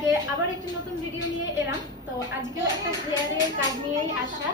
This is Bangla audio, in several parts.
আজকে আবার একটি নতুন ভিডিও নিয়ে এলাম। তো আজকেও একটা হেয়ারের কাজ নিয়েই আসা।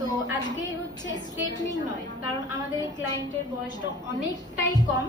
তো আজকে হচ্ছে স্ট্রেটনিং নয়, কারণ আমাদের ক্লায়েন্টের বয়সটা অনেকটাই কম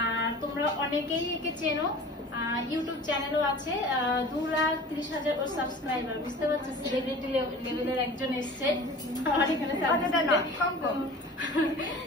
আর তোমরা অনেকেই একে চেনো। ইউটিউব চ্যানেলও আছে, 2,30,000 ওর সাবস্ক্রাইবার। বুঝতে পারছো, সেলিব্রিটি লেভেলের একজন এসছে আমার এখানে।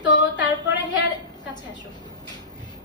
তো তারপরে হেয়ার কাছে আসো,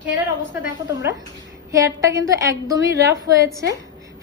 হেয়ারের অবস্থা দেখো তোমরা। হেয়ারটা কিন্তু একদমই রাফ হয়েছে,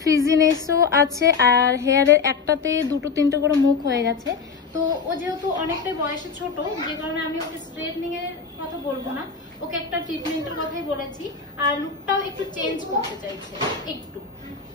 ফ্রিজিনেসও আছে আর হেয়ারের একটাতে দুটো তিনটে করে মুখ হয়ে গেছে। তো ও যেহেতু অনেকটাই বয়সে ছোট, যে কারণে আমি ওকে স্ট্রেটনিং এর কথা বলবো না, ওকে একটা ট্রিটমেন্টের কথাই বলেছি। আর লুকটাও একটু চেঞ্জ করতে চাইছে একটু।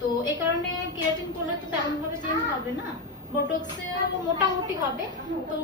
তো এই কারণে কেরাটিন করলে তো তেমন ভাবে চেঞ্জ হবে না, বোটক্সেও মোটামুটি হবে। তো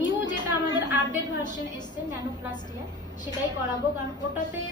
নিউ যেটা আমাদের আপডেট ভার্সন এসছে ন্যানোপ্লাস্টিয়া, সেটাই করাবো, কারণ ওটাতে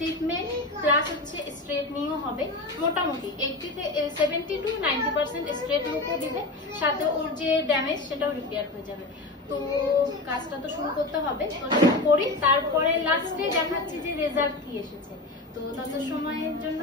ট্রিটমেন্ট প্লাস হচ্ছে স্ট্রেটনিংও হবে। মোটামুটি 70 to 90% স্ট্রেট লুকও দিবে, সাথে ওর যে ড্যামেজ সেটাও রিপেয়ার হয়ে যাবে। তো কাজটা তো শুরু করতে হবে, করি, তারপরে লাস্টে দেখাচ্ছি যে রেজাল্ট কি এসেছে। তো তত সময়ের জন্য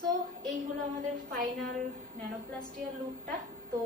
সো এই হলো আমাদের ফাইনাল ন্যানোপ্লাস্টিয়ার লুকটা। তো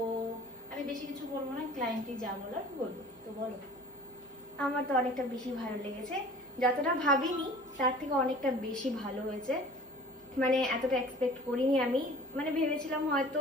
আমি বেশি কিছু বলবো না, ক্লায়েন্টই যা বলার বলবো। তো বলো। আমার তো অনেকটা বেশি ভালো লেগেছে, যতটা ভাবিনি তার থেকে অনেকটা বেশি ভালো হয়েছে। মানে এতটা এক্সপেক্ট করিনি আমি, মানে ভেবেছিলাম হয়তো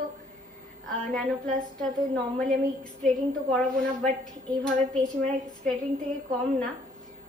ন্যানোপ্লাসটাতে নর্মালি আমি স্ট্রেটিং তো করাবো না, বাট এইভাবে পেয়েছি, মানে স্ট্রেটিং থেকে কম না,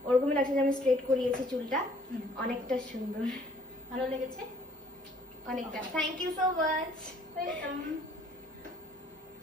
ওরকমই লাগছে যে আমি স্ট্রেট করিয়েছি চুলটা। অনেকটা সুন্দর, ভালো লেগেছে অনেকটা। Thank you so much. Welcome.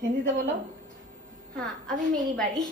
Hindi बोलो। हाँ, अभी मेरी बारी।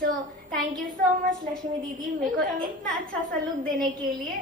So thank you so much Lakshmi दीदी, मेरे को इतना अच्छा सा लुक देने के लिए।